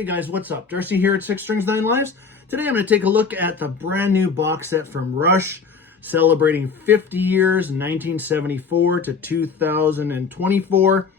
Hey guys, what's up? Darcy here at 6 Strings 9 Lives. Today I'm going to take a look at the brand new box set from Rush, celebrating 50 years, 1974 to 2024.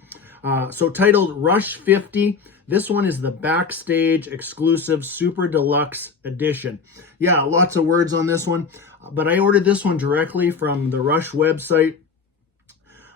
So titled Rush 50. This one is the Backstage exclusive Super Deluxe edition. Yeah, lots of words on this one, but I ordered this one directly from the Rush website.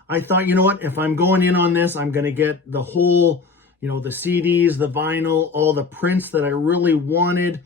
I thought, you know what, if I'm going in on this, I'm going to get the whole, the CDs, the vinyl, all the prints that I really wanted.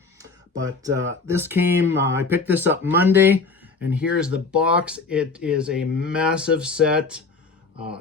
But this came, I picked this up Monday, and here's the box. It is a massive set,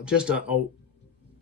just a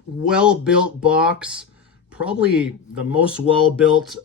well-built box, probably the most well-built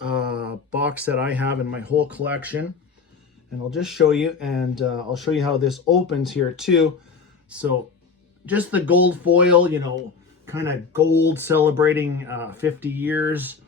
box that I have in my whole collection. And I'll just show you, and I'll show you how this opens here too. So just the gold foil, kind of gold celebrating 50 years.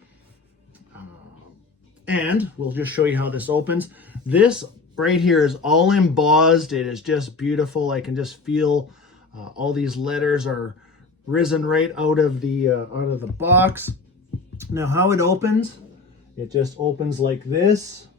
And we'll just show you how this opens. This right here is all embossed. It is just beautiful. I can just feel all these letters are risen right out of the box. Now how it opens, it just opens like this.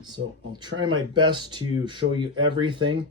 So I'll try my best to show you everything.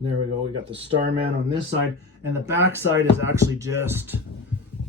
There we go. We got the Starman on this side, and the back side is actually just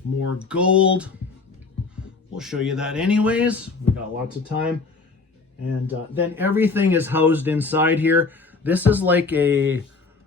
more gold. We'll show you that anyways. We got lots of time. And then everything is housed inside here. This is like a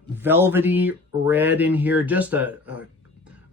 velvety red in here, just a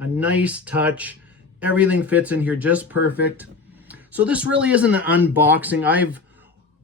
nice touch. Everything fits in here just perfect. So this really isn't an unboxing.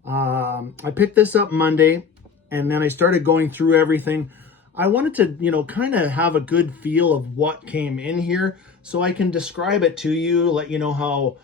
I picked this up Monday, and then I started going through everything. I wanted to, kind of have a good feel of what came in here so I can describe it to you, let you know how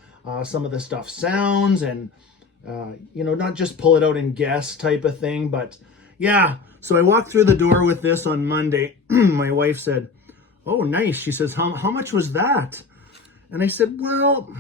some of the stuff sounds, and, not just pull it out and guess type of thing. But yeah, so I walked through the door with this on Monday. My wife said, "Oh, nice." She says, how much was that? And I said, well,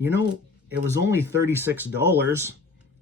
it was only $36.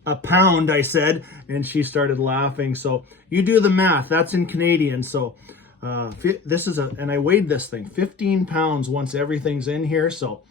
A pound, I said, and she started laughing. So you do the math. That's in Canadian. So this is and I weighed this thing, 15 pounds once everything's in here. So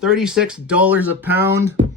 $36 a pound,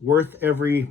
worth every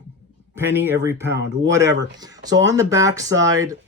penny, every pound, whatever. So on the back side,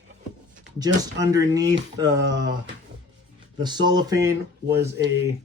just underneath the cellophane was a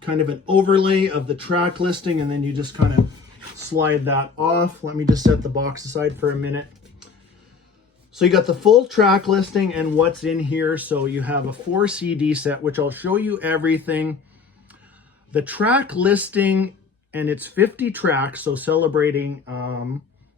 kind of an overlay of the track listing, and then you just kind of slide that off. Let me just set the box aside for a minute. So you got the full track listing and what's in here. So you have a 4 CD set, which I'll show you everything. The track listing, and it's 50 tracks, so celebrating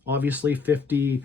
obviously 50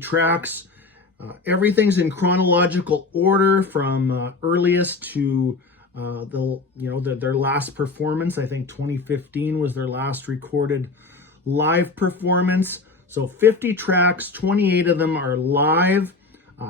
tracks. Everything's in chronological order from earliest to their last performance. I think 2015 was their last recorded live performance. So 50 tracks, 28 of them are live,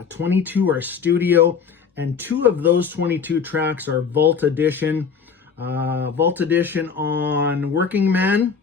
22 are studio, and 2 of those 22 tracks are Vault Edition. Vault Edition on Working Man.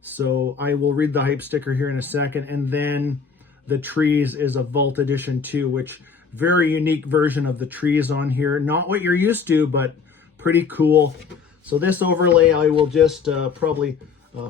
So I will read the hype sticker here in a second. And then the Trees is a Vault Edition too, which very unique version of the trees on here. Not what you're used to, but pretty cool. So this overlay, I will just probably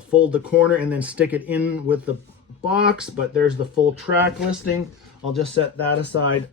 fold the corner and then stick it in with the box. But there's the full track listing. I'll just set that aside.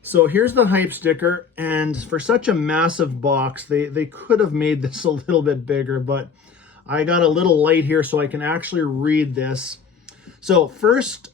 So here's the hype sticker. And for such a massive box, they could have made this a little bit bigger, but I got a little light here so I can actually read this. So first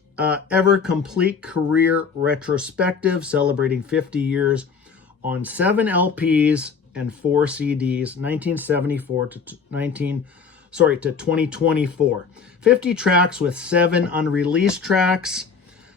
ever complete career retrospective celebrating 50 years on 7 LPs and 4 CDs, 1974 to 2024. 50 tracks with 7 unreleased tracks.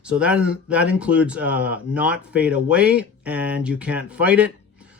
So that includes Not Fade Away and You Can't Fight It.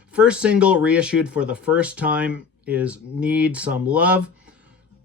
First single reissued for the first time is Need Some Love,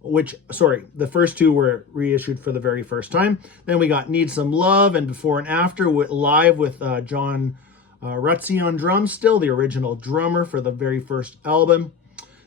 the first 2 were reissued for the very first time. Then we got Need Some Love and Before and After live with John Rutsey on drums, still the original drummer for the very first album.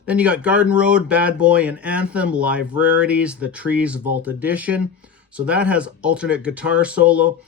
Then you got Garden Road, Bad Boy, and Anthem, live rarities, The Trees Vault Edition. So that has alternate guitar solo.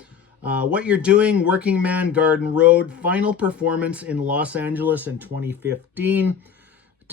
What You're Doing, Working Man, Garden Road, final performance in Los Angeles in 2015.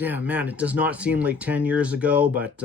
damn, man, it does not seem like 10 years ago, but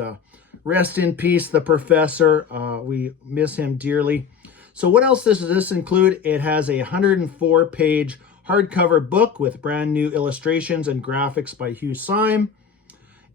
rest in peace, the professor. We miss him dearly. So what else does this include? It has a 104-page hardcover book with brand new illustrations and graphics by Hugh Syme.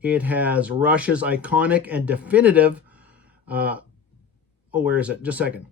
It has Rush's iconic and definitive, where is it? Just a second.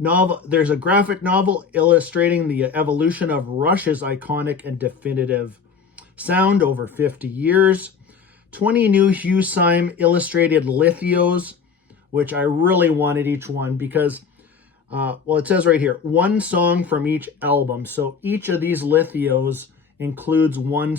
Novel. There's a graphic novel illustrating the evolution of Rush's iconic and definitive sound over 50 years. 20 new Hugh Syme illustrated lithios, which I really wanted each one because, well, it says right here, one song from each album. So each of these lithios includes one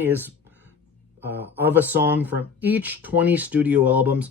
is of a song from each 20 studio albums.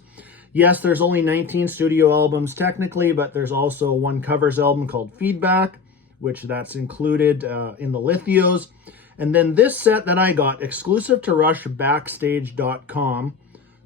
Yes, there's only 19 studio albums technically, but there's also one covers album called Feedback, which that's included in the lithios. And then this set that I got, exclusive to Rush, Backstage.com,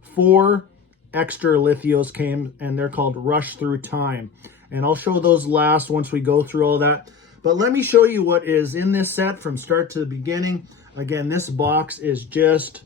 4 extra lithios came, and they're called Rush Through Time. And I'll show those last once we go through all that. But let me show you what is in this set from start to the beginning. Again, this box is just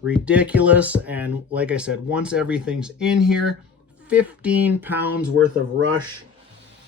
ridiculous. And like I said, once everything's in here, 15 pounds worth of Rush.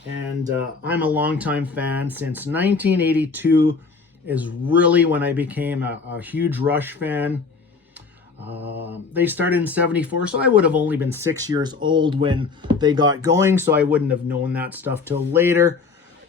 And I'm a longtime fan. Since 1982 is really when I became a huge Rush fan. They started in 74, so I would have only been 6 years old when they got going, so I wouldn't have known that stuff till later.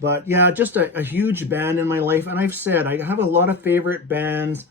But yeah, just a huge band in my life. And I've said I have a lot of favorite bands,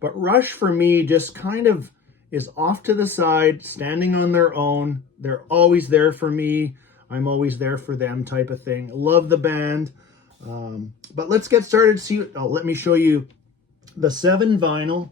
but Rush for me just kind of is off to the side, standing on their own. They're always there for me. I'm always there for them, type of thing. Love the band. But let's get started. Let me show you the 7 vinyl.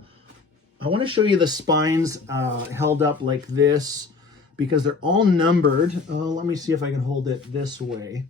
I want to show you the spines held up like this because they're all numbered. Let me see if I can hold it this way.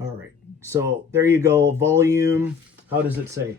All right. So there you go. Volume. How does it say?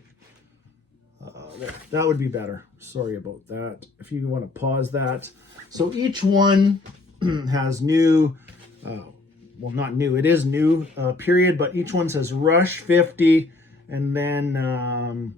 There. That would be better. Sorry about that. If you want to pause that. So each one has new, well, not new. It is new, period. But each one says Rush 50 and then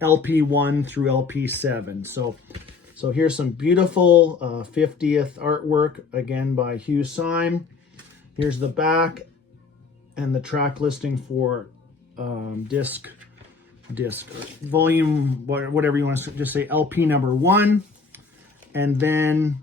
LP1 through LP7. So here's some beautiful 50th artwork, again by Hugh Syme. Here's the back and the track listing for disc volume, whatever you want to just say, LP number 1. And then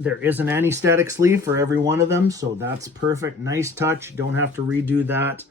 there is an anti-static sleeve for every one of them, so that's perfect. Nice touch. Don't have to redo that.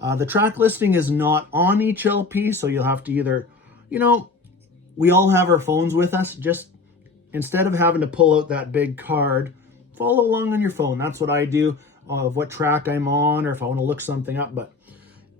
The track listing is not on each LP, so you'll have to either, we all have our phones with us. Just instead of having to pull out that big card, follow along on your phone. That's what I do, of what track I'm on, or if I want to look something up. But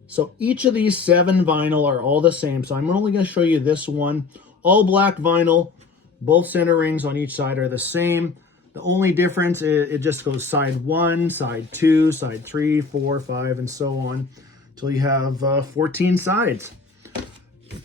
so each of these 7 vinyl are all the same. So I'm only going to show you this one. All black vinyl. Both center rings on each side are the same. The only difference is it just goes side 1, side 2, side 3, 4, 5, and so on, till you have 14 sides.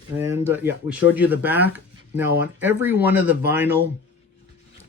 And yeah, we showed you the back. Now on every one of the vinyl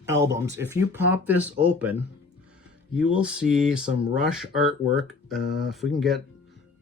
albums, if you pop this open, you will see some Rush artwork. If we can get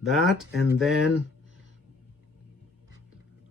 that, and then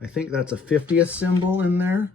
I think that's a 50th symbol in there.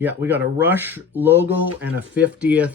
Yeah, we got a Rush logo and a 50th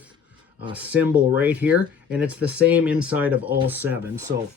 symbol right here, and it's the same inside of all 7. So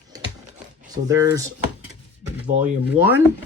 there's volume 1,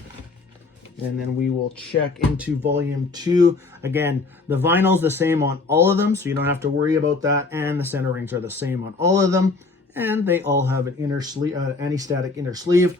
and then we will check into volume 2. Again, the vinyl's the same on all of them, so you don't have to worry about that, and the center rings are the same on all of them, and they all have an inner sleeve, anti-static inner sleeve.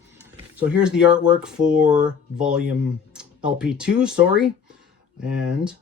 So here's the artwork for volume LP2, sorry, and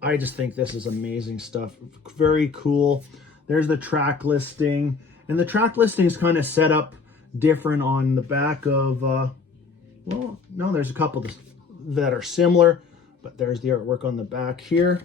I just think this is amazing stuff. Very cool. There's the track listing, and the track listing is kind of set up different on the back of, well, no, there's a couple that are similar, but there's the artwork on the back here.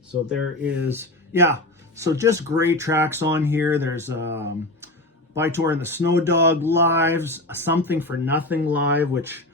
So there is, yeah, so just great tracks on here. There's Vitor and the Snow Dog lives, Something for Nothing live, which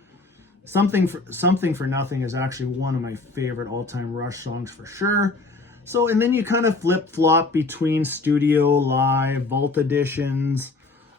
Something for Nothing is actually one of my favorite all-time Rush songs for sure. So, and then you kind of flip-flop between studio, live, vault editions.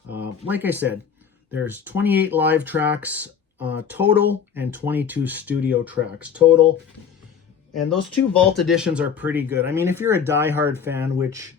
Like I said, there's 28 live tracks total and 22 studio tracks total. And those 2 vault editions are pretty good. I mean, if you're a diehard fan, which,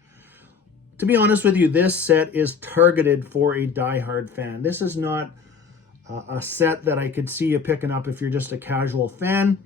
to be honest with you, this set is targeted for a diehard fan. This is not a set that I could see you picking up if you're just a casual fan.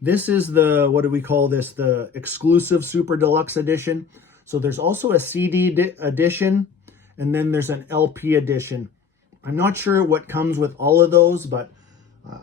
This is the, what do we call this? The exclusive Super Deluxe edition. So there's also a CD edition, and then there's an LP edition. I'm not sure what comes with all of those, but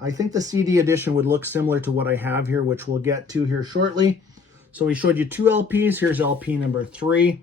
I think the CD edition would look similar to what I have here, which we'll get to here shortly. So we showed you 2 LPs. Here's LP number 3.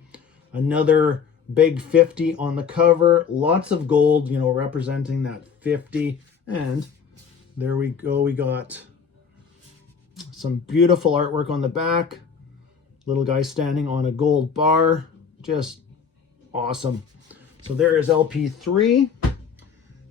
Another big 50 on the cover. Lots of gold, you know, representing that 50. And there we go. We got some beautiful artwork on the back. Little guy standing on a gold bar. Just awesome. So there is LP3.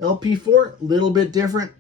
LP4, a little bit different,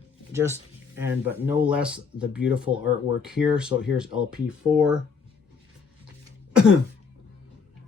but no less the beautiful artwork here. So here's LP4. You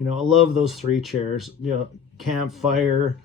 know, I love those 3 chairs. You know, campfire,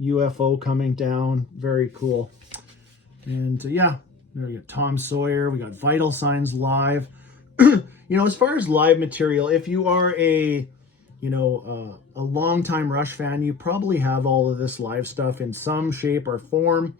UFO coming down, very cool. And yeah, we got Tom Sawyer. We got Vital Signs live. You know, as far as live material, if you are a longtime Rush fan, you probably have all of this live stuff in some shape or form.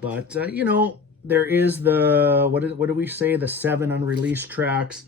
But, you know, there is the, what do we say, the 7 unreleased tracks.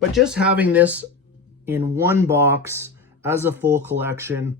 But just having this in one box as a full collection,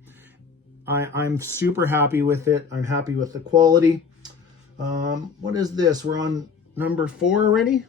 I'm super happy with it. I'm happy with the quality. What is this? We're on number 4 already?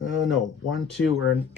No, 1, 2, we're in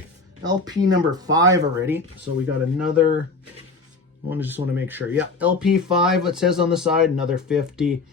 LP number 5 already. So we got another, just want to make sure. Yeah, LP 5, it says on the side, another 50.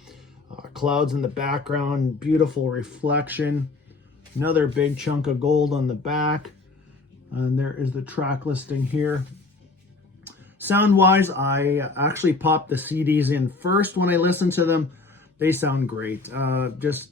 Clouds in the background, beautiful reflection. Another big chunk of gold on the back. And there is the track listing here. Sound-wise, I actually popped the CDs in first when I listened to them. They sound great. Just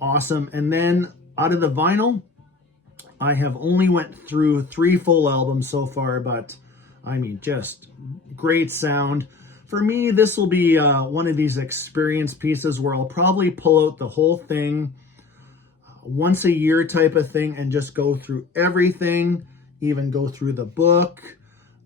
awesome. And then out of the vinyl, I have only went through 3 full albums so far, but I mean, just great sound. For me, this will be one of these experience pieces where I'll probably pull out the whole thing once a year type of thing and just go through everything, even go through the book,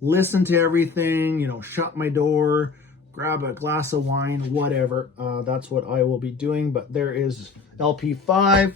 listen to everything, you know, shut my door, grab a glass of wine, whatever. That's what I will be doing. But there is LP5.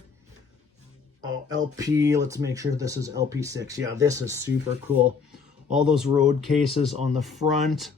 Oh, LP, let's make sure this is LP6. Yeah, this is super cool. All those road cases on the front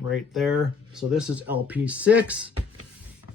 right there. So this is LP6.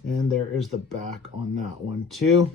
And there is the back on that one too.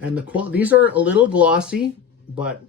And these are a little glossy, but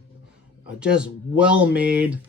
just well made.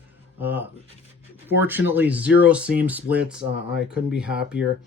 Fortunately, 0 seam splits. I couldn't be happier.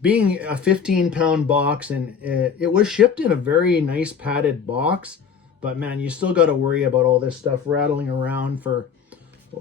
Being a 15-pound box, and it was shipped in a very nice padded box, but man, you still got to worry about all this stuff rattling around for,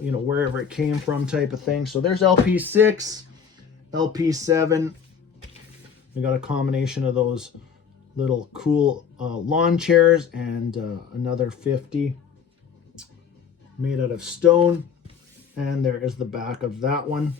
you know, wherever it came from type of thing. So there's LP6, LP7. We got a combination of those little cool lawn chairs and another 50 made out of stone. And there is the back of that one.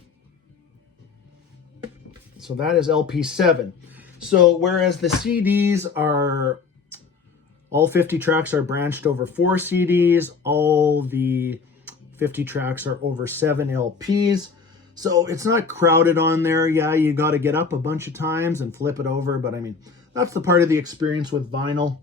So that is LP7. So whereas the CDs are, all 50 tracks are branched over 4 CDs, all the 50 tracks are over 7 LPs. So it's not crowded on there. Yeah, you got to get up a bunch of times and flip it over. But I mean, that's the part of the experience with vinyl.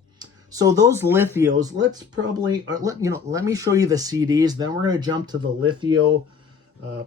So those lithios, let's probably, let me show you the CDs. Then we're going to jump to the lithio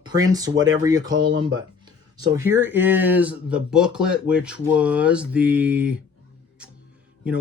prints, whatever you call them. But so here is the booklet, which was the,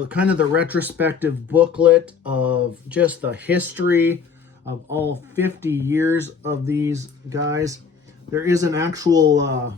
kind of the retrospective booklet of just the history of all 50 years of these guys. There is an actual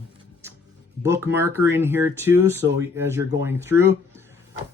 bookmarker in here too, so as you're going through.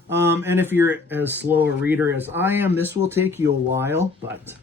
And if you're as slow a reader as I am, this will take you a while, but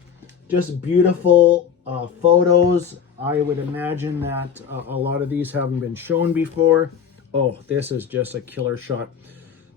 just beautiful photos. I would imagine that a lot of these haven't been shown before. Oh, this is just a killer shot.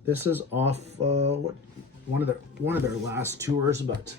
This is off one of their last tours, but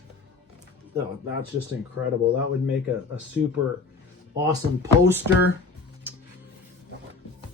oh, that's just incredible. That would make a super awesome poster.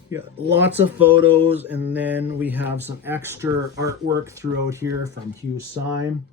Yeah, lots of photos, and then we have some extra artwork throughout here from Hugh Syme.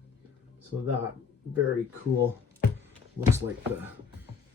So that, very cool. Looks like the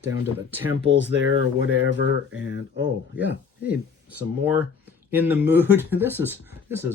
down to the temples there or whatever. And oh yeah, hey, some more In the Mood. This is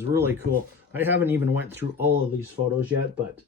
really cool. I haven't even went through all of these photos yet, but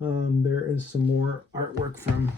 there is some more artwork from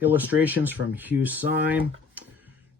illustrations from Hugh Syme.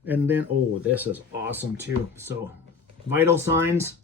And then, oh, this is awesome too. So vital signs.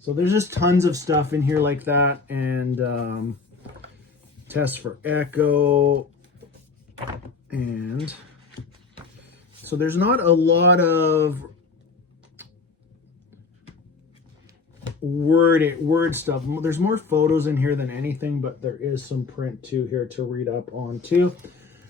So there's just tons of stuff in here like that. And test for echo. And so there's not a lot of word stuff. There's more photos in here than anything, but there is some print too here to read up on too.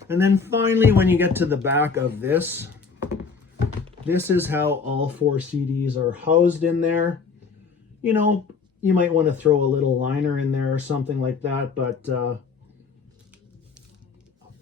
And then finally, when you get to the back of this, this is how all 4 CDs are housed in there. You know, you might want to throw a little liner in there or something like that, but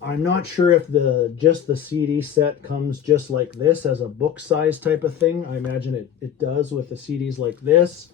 I'm not sure if just the CD set comes just like this as a book size type of thing. I imagine it does with the CDs like this.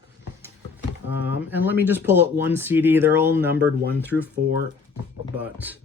And let me just pull out one CD. They're all numbered 1 through 4, but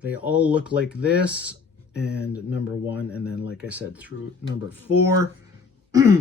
they all look like this, and number 1, and then, like I said, through number 4.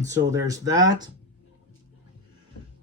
So there's that.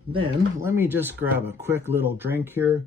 Then let me just grab a quick little drink here.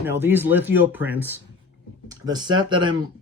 Now these litho prints, the set that I'm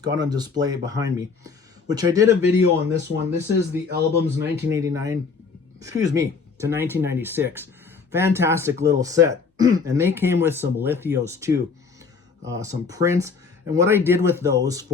got on display behind me, which I did a video on this one. This is the album's 1989, to 1996. Fantastic little set. And they came with some lithios too, some prints. And what I did with those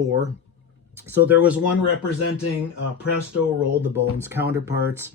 so there was one representing Presto, Roll the Bones counterparts,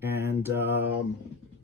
and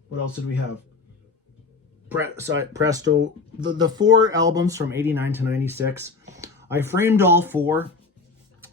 what else did we have? Presto, the 4 albums from 89 to 96. I framed all 4,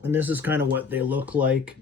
and this is kind of what they look like.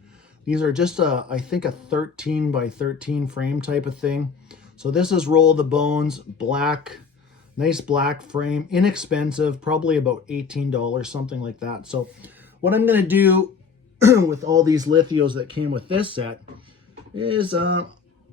These are just I think a 13 by 13 frame type of thing. So this is Roll the Bones, black, nice black frame, inexpensive, probably about $18, something like that. So what I'm going to do with all these lithios that came with this set is I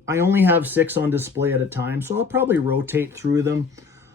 only have 6 on display at a time, so I'll probably rotate through them.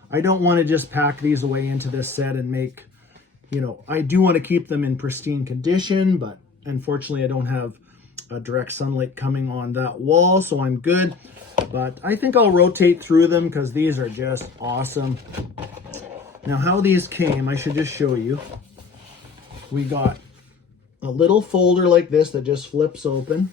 I don't want to just pack these away into this set and make, I do want to keep them in pristine condition, but unfortunately I don't have direct sunlight coming on that wall, so I'm good. But I think I'll rotate through them because these are just awesome. Now how these came, I should just show you. We got a little folder like this that just flips open.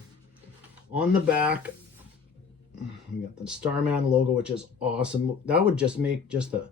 On the back, we got the Starman logo, which is awesome. That would just make just the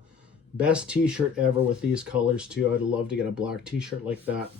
best t-shirt ever with these colors too. I'd love to get a black t-shirt like that.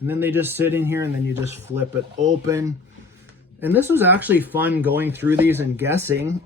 And then they just sit in here, and then you just flip it open. And this was actually fun going through these and guessing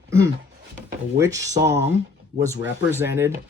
which song was represented.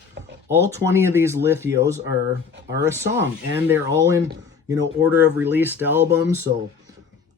All 20 of these lithios are a song, and they're all in, order of released albums. So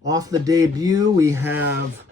off the debut, we have,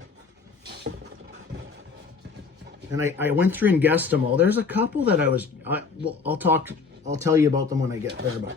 and I went through and guessed them all. There's a couple that I'll tell you about them when I get there, but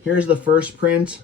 here's the first print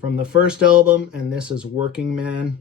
from the first album, and this is Working Man.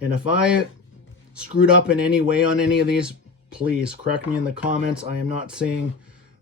And if I screwed up in any way on any of these, please correct me in the comments. I am not saying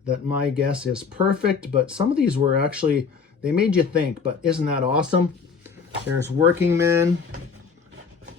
that my guess is perfect, but some of these were actually, they made you think, but isn't that awesome? There's Working Man.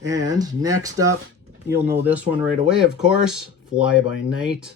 And next up, you'll know this one right away, of course, Fly By Night,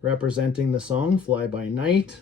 representing the song Fly By Night.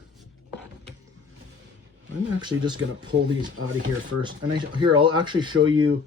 I'm actually just going to pull these out of here first. And here, I'll actually show you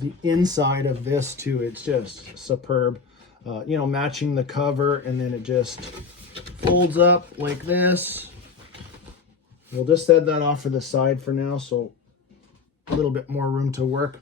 the inside of this too. It's just superb. Matching the cover, and then it just folds up like this. We'll just set that off to the side for now, so a little bit more room to work.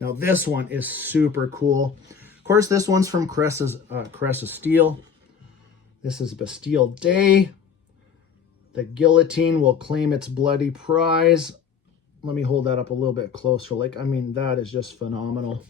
Now this one is super cool. Of course, this one's from Cressa Steel. This is Bastille Day. The guillotine will claim its bloody prize. Let me hold that up a little bit closer. That is just phenomenal.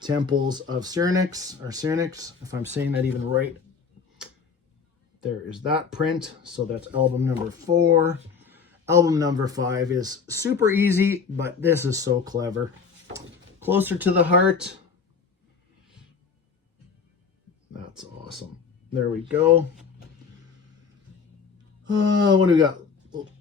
Temples of Syrinx, if I'm saying that even right. there is that print. So that's album number 4. Album number 5 is super easy, but this is so clever. Closer to the Heart. That's awesome. There we go. What do we got?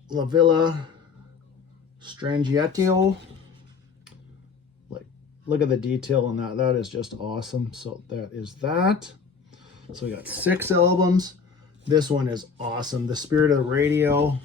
La Villa Strangiato. Like, look at the detail on that. That is just awesome. So that is that. So we got 6 albums. This one is awesome. The Spirit of the Radio.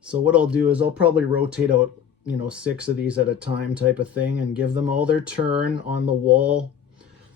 So what I'll do is I'll probably rotate out, 6 of these at a time type of thing and give them all their turn on the wall.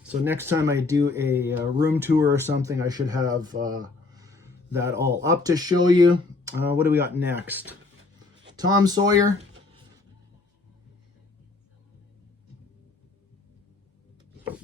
So next time I do a room tour or something, I should have that all up to show you. What do we got next? Tom Sawyer.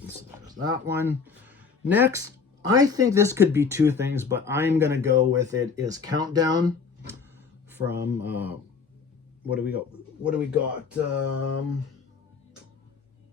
So there's that one. Next, I think this could be 2 things, but I'm going to go with it is Countdown from, what do we got? What do we got?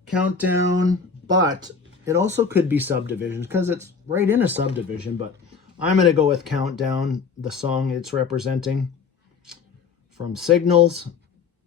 Countdown, but it also could be Subdivisions because it's right in a subdivision, but I'm going to go with Countdown, the song it's representing from Signals.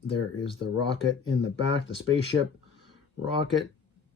There is the rocket in the back, the spaceship rocket,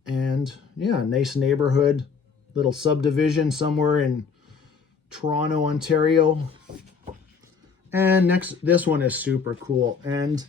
and yeah, nice neighborhood, little subdivision somewhere in Toronto, Ontario. And next, this one is super cool. And,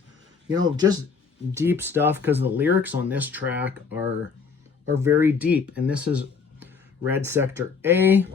just deep stuff because the lyrics on this track are very deep. And this is Red Sector A.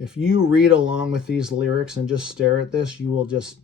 If you read along with these lyrics and just stare at this, you will just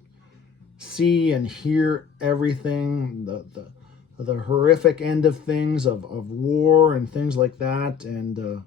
see and hear everything, the horrific end of things, of war and things like that. And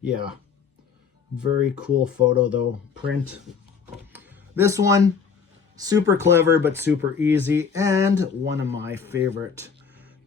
yeah, very cool photo though, print. This one, super clever, but super easy, and one of my favorite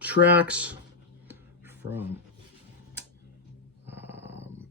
tracks from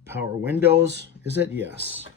Power Windows. Is it? Yes.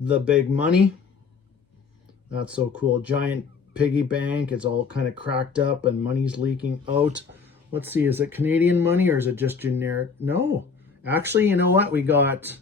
The Big Money. That's so cool. Giant piggy bank. It's all kind of cracked up and money's leaking out. Let's see, is it Canadian money or is it just generic? No. Actually, you know what? We got...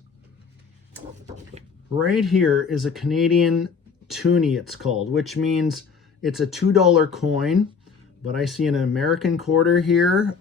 Right here is a Canadian toonie, it's called, which means it's a $2 coin, but I see an American quarter here.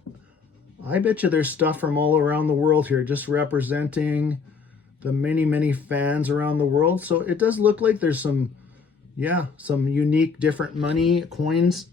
I bet you there's stuff from all around the world here, just representing the many, many fans around the world. So it does look like there's some unique different money coins.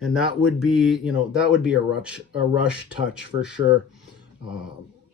And that would be, that would be a rush touch for sure,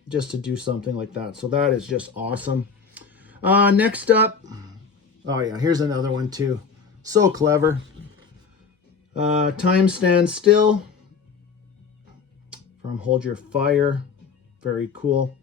just to do something like that. So that is just awesome. Next up, oh yeah, here's another one too. So clever. Time Stands Still from Hold Your Fire. Very cool.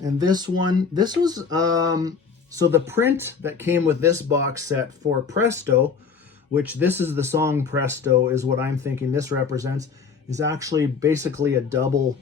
And this one, this was, so the print that came with this box set for Presto, which this is the song Presto is what I'm thinking this represents, is actually basically a double,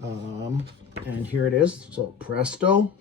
and here it is. So Presto.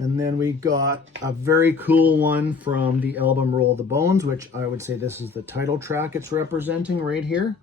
And then we got a very cool one from the album Roll the Bones, which I would say this is the title track it's representing right here.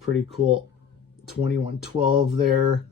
Pretty cool. 2112 there.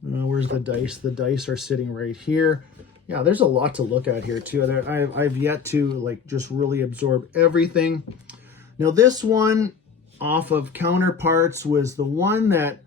Where's the dice? The dice are sitting right here. Yeah, there's a lot to look at here too. I've yet to just really absorb everything. Now this one off of Counterparts was the one that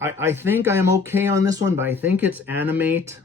I think I am okay on this one, but I think it's Animate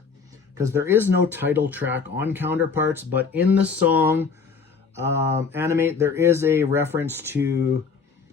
because there is no title track on Counterparts, but in the song Animate, there is a reference to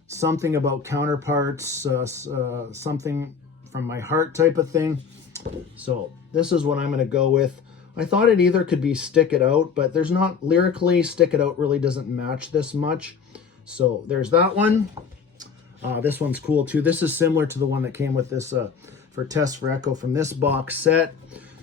something about Counterparts, something from my heart type of thing. So this is what I'm going to go with. I thought it either could be Stick It Out, but there's not lyrically, Stick It Out really doesn't match this much. So there's that one. This one's cool too. This is similar to the one that came with this for Test for Echo from this box set.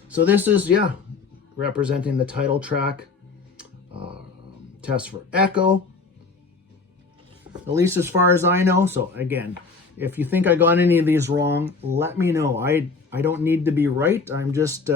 So this is, yeah, representing the title track, Test for Echo, at least as far as I know. So again, if you think I got any of these wrong, let me know. I don't need to be right. I'm just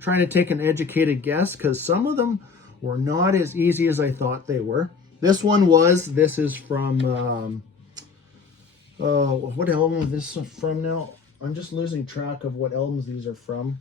trying to take an educated guess because some of them were not as easy as I thought they were. This one was. This is from What album is this from now? I'm just losing track of what albums these are from.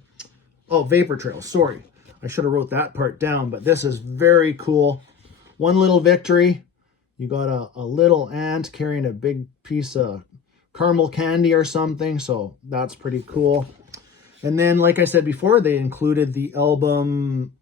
Oh, Vapor Trail. Sorry. I should have wrote that part down, but this is very cool. One Little Victory. You got a little ant carrying a big piece of caramel candy or something, so that's pretty cool. And then, like I said before, they included the album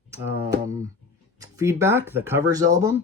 Feedback, the covers album.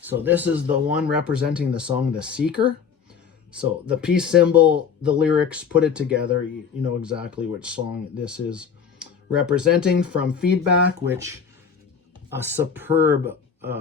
So this is the one representing the song The Seeker. So the peace symbol, the lyrics, put it together. You know exactly which song this is representing from Feedback, which a superb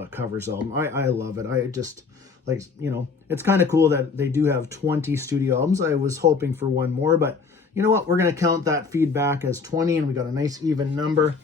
covers album. I love it. I just, like, you know, it's kind of cool that they do have 20 studio albums. I was hoping for one more, but you know what? We're going to count that Feedback as 20, and we got a nice even number.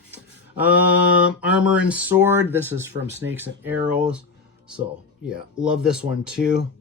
Armor and Sword. This is from Snakes and Arrows. So, yeah, love this one too.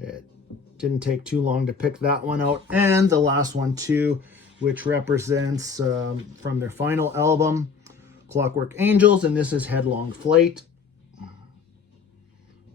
It didn't take too long to pick that one out. And the last one too, which represents from their final album, Clockwork Angels, and this is Headlong Flight.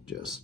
Just,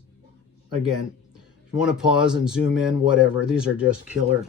again, if you want to pause and zoom in, whatever, these are just killer.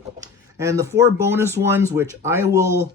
And the 4 bonus ones, which I will,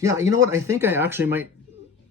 yeah, you know what, I think I actually might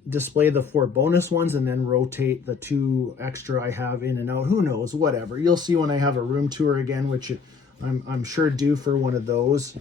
display the 4 bonus ones and then rotate the 2 extra I have in and out. Who knows, whatever. You'll see when I have a room tour again, which I'm sure due for one of those.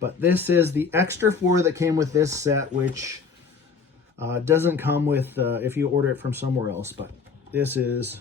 But this is the extra 4 that came with this set, which doesn't come with if you order it from somewhere else. But this is,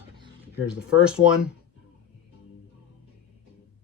here's the first one.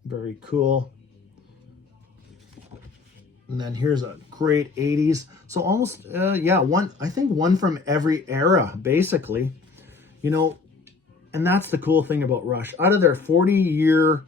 Very cool. And then here's a great 80s. So almost, yeah, I think one from every era, basically. You know, and that's the cool thing about Rush. Out of their 40-year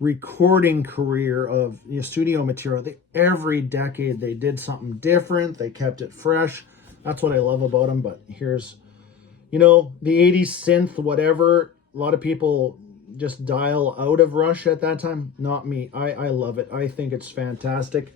recording career of studio material, every decade they did something different. They kept it fresh. That's what I love about them. But here's, you know, the 80s synth, whatever. A lot of people just dial out of Rush at that time. Not me. I love it. I think it's fantastic.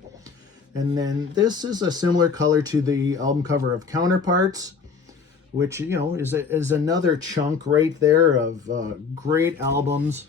And then this is a similar color to the album cover of Counterparts, which, you know, is another chunk right there of great albums.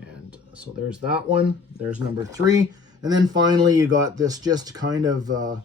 And so there's that one. There's number 3. And then finally you got this just kind of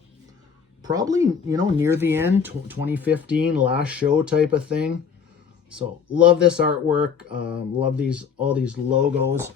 probably, you know, near the end, 2015 last show type of thing. So love this artwork. Love all these logos.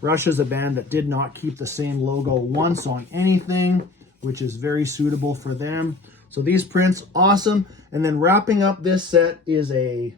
Rush is a band that did not keep the same logo once on anything, which is very suitable for them. So these prints, awesome. And then wrapping up this set is a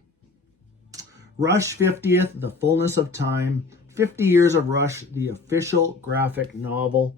Rush 50th, The Fullness of Time, 50 Years of Rush, the official graphic novel.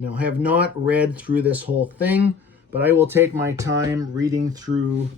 Now, I have not read through this whole thing, but I will take my time reading through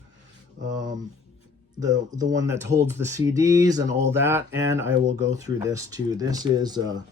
the one that holds the CDs and all that, and I will go through this too. This is now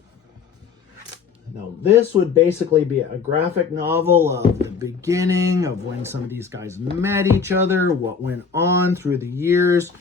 this would basically be a graphic novel of the beginning of when some of these guys met each other, what went on through the years,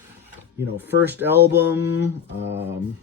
you know, first album,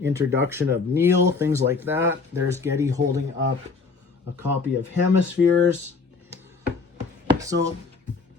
introduction of Neil, things like that. There's Getty holding up a copy of Hemispheres. So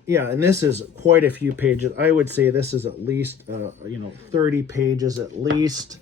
yeah, and this is quite a few pages. I would say this is at least, 30 pages at least.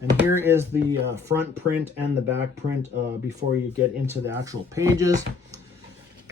And here is the front print and the back print before you get into the actual pages.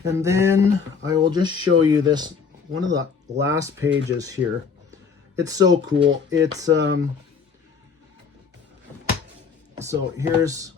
And then I will just show you this, one of the last pages here. It's so cool. It's, so here's,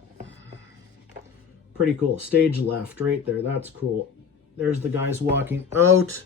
pretty cool. Stage left right there. That's cool. There's the guys walking out.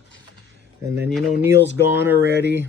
And then, you know, Neil's gone already.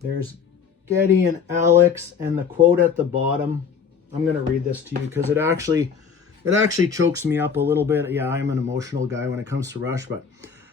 There's Getty and Alex, and the quote at the bottom. I'm going to read this to you because it actually chokes me up a little bit. Yeah, I'm an emotional guy when it comes to Rush, but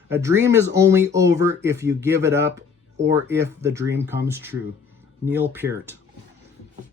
a dream is only over if you give it up or if the dream comes true. Neil Peart.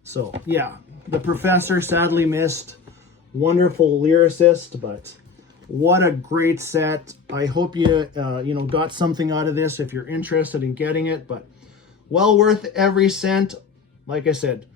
So, yeah, the Professor, sadly missed. Wonderful lyricist, but what a great set. I hope you, got something out of this if you're interested in getting it, but well worth every cent. Like I said,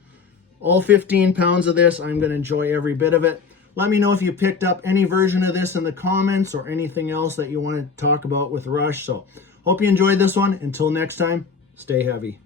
all 15 pounds of this, I'm going to enjoy every bit of it. Let me know if you picked up any version of this in the comments or anything else that you want to talk about with Rush. So hope you enjoyed this one. Until next time, stay heavy.